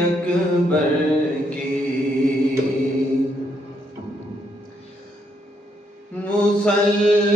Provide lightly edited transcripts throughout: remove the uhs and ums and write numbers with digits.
اکبر کی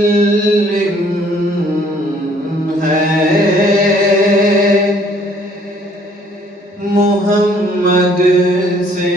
مسلم ہے محمد سے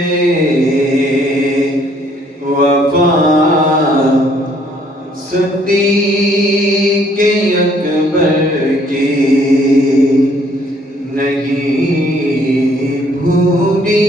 وفا صدیق اکبر کی نہیں بھولی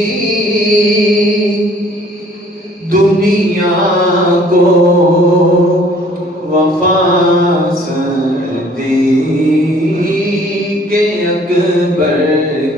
دنیا کو وفا صدیق اکبر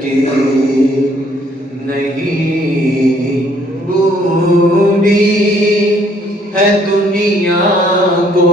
کی نہیں بھولی ہے دنیا کو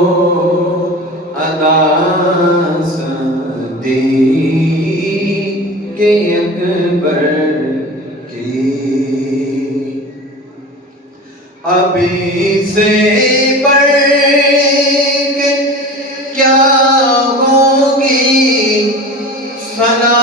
ادا صدیق اکبر کی ابھی سے بڑھ کے کیا ہوگی ثنا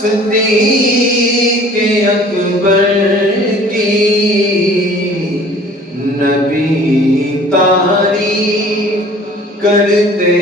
صدیق اکبر کی نبی تعریف کرتے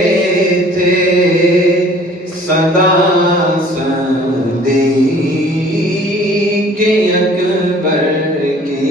تھے سدا صدیق اکبر کی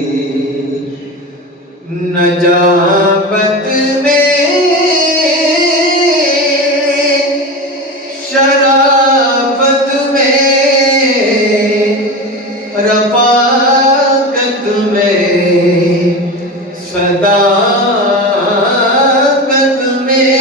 نجابت میں شرافت میں رفاقت میں صداقت میں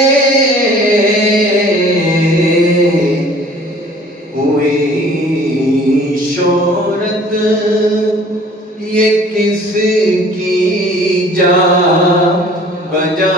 ہوئی شہرت یہ کس کی جا بجا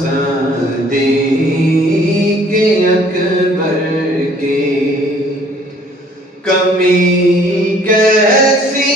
صدیق اکبر کی کمی کیسی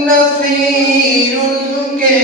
نصیر ان کے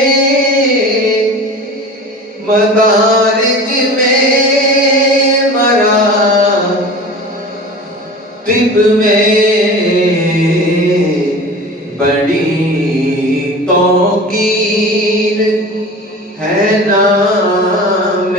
مدارج میں مراتب میں بڑی توقیر ہے نام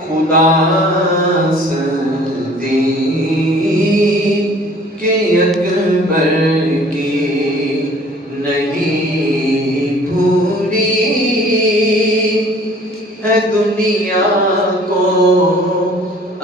خدا صدیق اکبر کی نہیں بھولی ہے دنیا کو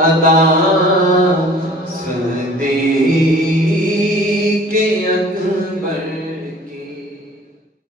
ادا صدیق